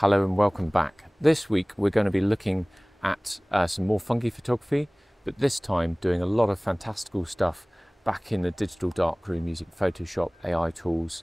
Hello and welcome back. This week we're going to be looking at some more fungi photography, but this time doing a lot of fantastical stuff back in the digital darkroom using Photoshop, AI tools,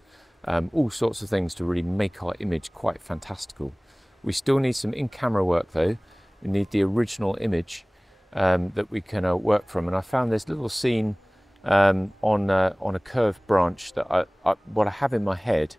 all sorts of things to really make our image quite fantastical. We still need some in-camera work though. We need the original image that we can work from, and I found this little scene on a curved branch that what I have in my head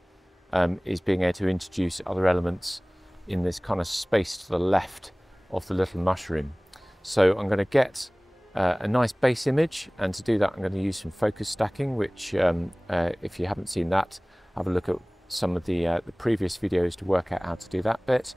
is being able to introduce other elements in this kind of space to the left of the little mushroom. So I'm going to get a nice base image, and to do that I'm going to use some focus stacking, which if you haven't seen that, have a look at some of the previous videos to work out how to do that bit.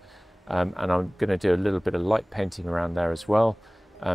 And I'm going to do a little bit of light painting around there as well,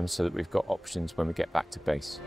so that we've got options when we get back to base.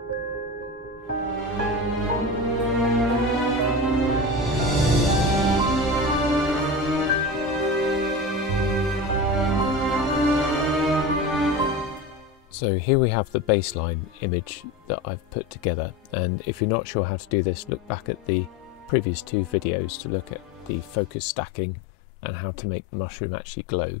So here we have the baseline image that I've put together, and if you're not sure how to do this, look back at the previous two videos to look at the focus stacking and how to make the mushroom actually glow.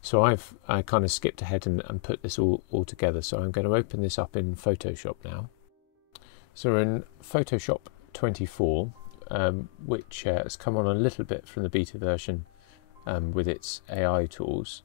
So I kind of skipped ahead and put this all together, so I'm going to open this up in Photoshop now. So in Photoshop 24, which has come on a little bit from the beta version with its AI tools.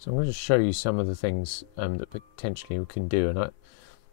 So I'm going to show you some of the things that potentially we can do, and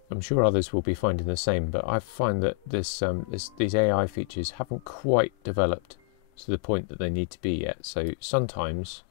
I'm sure others will be finding the same, but I find that these AI features haven't quite developed to the point that they need to be yet. So sometimes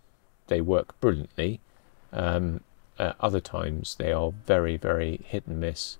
they work brilliantly, other times they are very, very hit and miss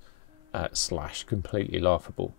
/ completely laughable.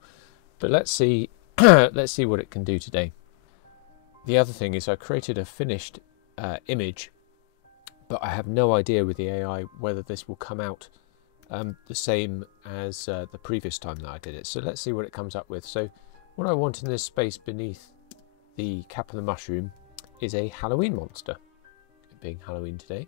But let's see, let's see what it can do today. The other thing is I created a finished image, but I have no idea with the AI whether this will come out the same as the previous time that I did it. So let's see what it comes up with. So what I want in this space beneath the cap of the mushroom is a Halloween monster, it being Halloween today.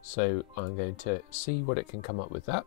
So I'm going to see what it can come up with that.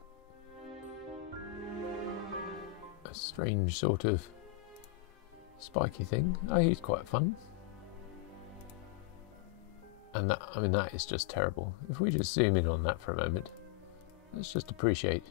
A strange sort of spiky thing. Oh, he's quite fun. And that, I mean, that is just terrible. If we just zoom in on that for a moment, let's just appreciate.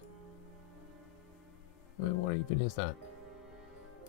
I mean, what even is that?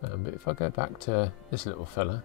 But if I go back to this little fella,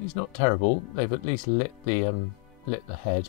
he's not terrible. They've at least lit the head,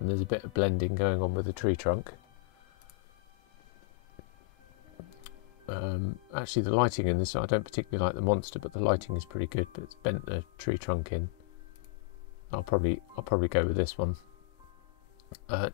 and there's a bit of blending going on with the tree trunk. Actually, the lighting in this, I don't particularly like the monster, but the lighting is pretty good. But it's bent the tree trunk in. I'll probably go with this one.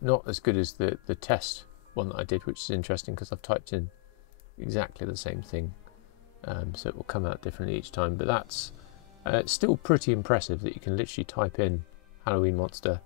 Not as good as the test one that I did, which is interesting because I've typed in exactly the same thing, so it will come out differently each time. But that's still pretty impressive that you can literally type in Halloween monster,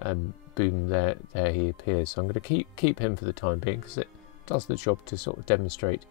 and boom, there he appears. So I'm going to keep him for the time being because it does the job to sort of demonstrate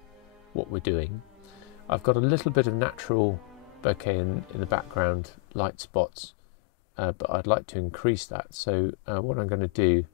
what we're doing. I've got a little bit of natural bokeh in the background, light spots. But I'd like to increase that. So what I'm going to do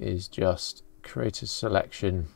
is just create a selection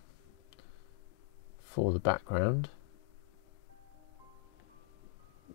for the background,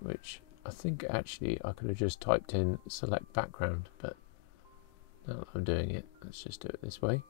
which I think actually I could have just typed in select background, but now that I'm doing it, let's just do it this way.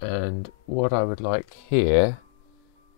And what I would like here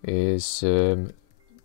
is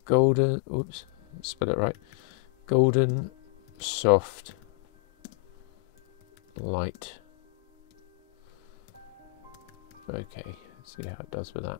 golden, oops, spell it right. Golden, soft, light. Okay, see how it does with that.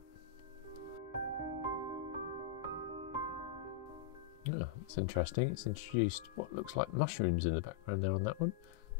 Oh, it's interesting. It's introduced what looks like mushrooms in the background there on that one.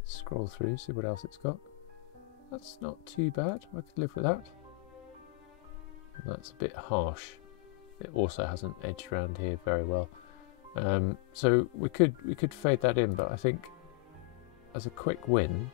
Scroll through, see what else it's got. That's not too bad. I could live with that. And that's a bit harsh. It also hasn't edged around here very well. So we could fade that in, but I think as a quick win,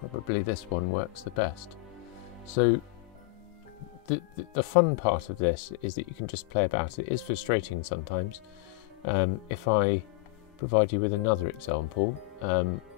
Probably this one works the best. So the fun part of this is that you can just play about it. It is frustrating sometimes. If I provide you with another example,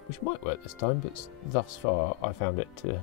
which might work this time, but thus far I found it to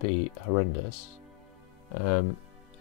be horrendous,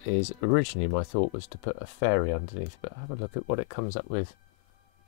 is originally my thought was to put a fairy underneath, but have a look at what it comes up with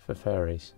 for fairies.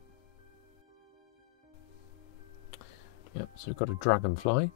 Yep, so we've got a dragonfly,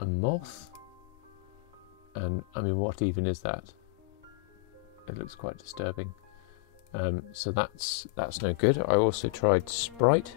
a moth, and I mean, what even is that? It looks quite disturbing. So that's no good. I also tried Sprite,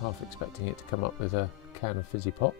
half expecting it to come up with a can of fizzy pop.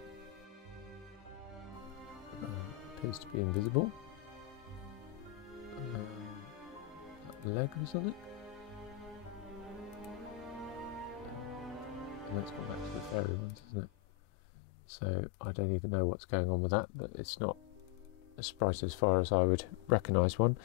Appears to be invisible. That leg was on it. And that's gone back to the fairy ones, isn't it? So I don't even know what's going on with that, but it's not a Sprite as far as I would recognise one.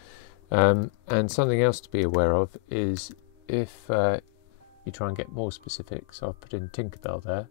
And something else to be aware of is if you try and get more specific, so I've put in Tinkerbell there,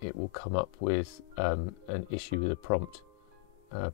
it will come up with an issue with a prompt,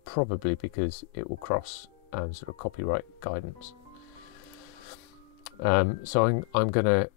probably because it will cross sort of copyright guidance. So I'm gonna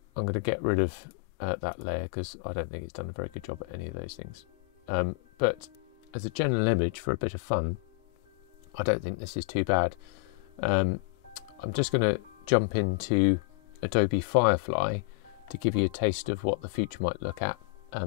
get rid of that layer because I don't think it's done a very good job at any of those things. But as a general image for a bit of fun, I don't think this is too bad. I'm just going to jump into Adobe Firefly to give you a taste of what the future might look at,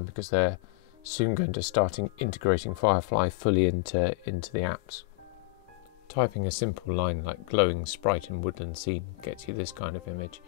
because they're soon going to start integrating Firefly fully into the apps. Typing a simple line like glowing sprite in woodland scene gets you this kind of image,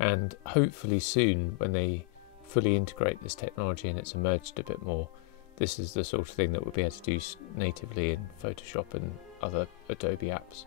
and hopefully soon, when they fully integrate this technology and it's emerged a bit more, this is the sort of thing that we'll be able to do natively in Photoshop and other Adobe apps.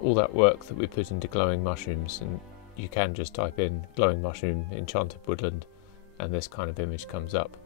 All that work that we put into glowing mushrooms, and you can just type in glowing mushroom enchanted woodland and this kind of image comes up.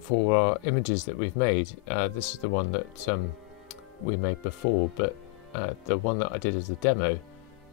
For our images that we've made, this is the one that we made before, but the one that I did as a demo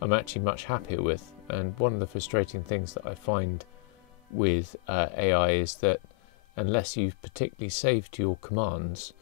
I'm actually much happier with. And one of the frustrating things that I find with AI is that unless you've particularly saved your commands,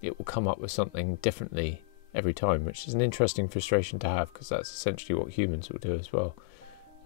it will come up with something differently every time, which is an interesting frustration to have because that's essentially what humans will do as well.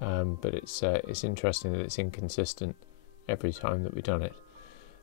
But it's interesting that it's inconsistent every time that we've done it.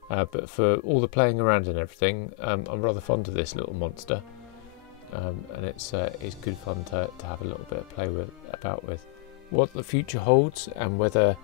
But for all the playing around and everything, I'm rather fond of this little monster, and it's good fun to have a little bit of play about with. What the future holds and whether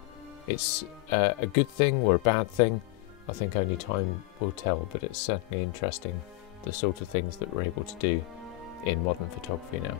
it's a good thing or a bad thing, I think only time will tell, but it's certainly interesting the sort of things that we're able to do in modern photography now.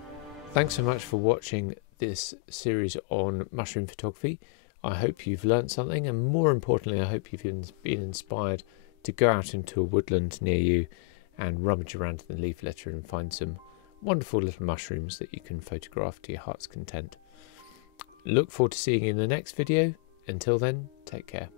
Thanks so much for watching this series on mushroom photography. I hope you've learned something, and more importantly, I hope you've been inspired to go out into a woodland near you and rummage around in the leaf litter and find some wonderful little mushrooms that you can photograph to your heart's content. Look forward to seeing you in the next video. Until then, take care.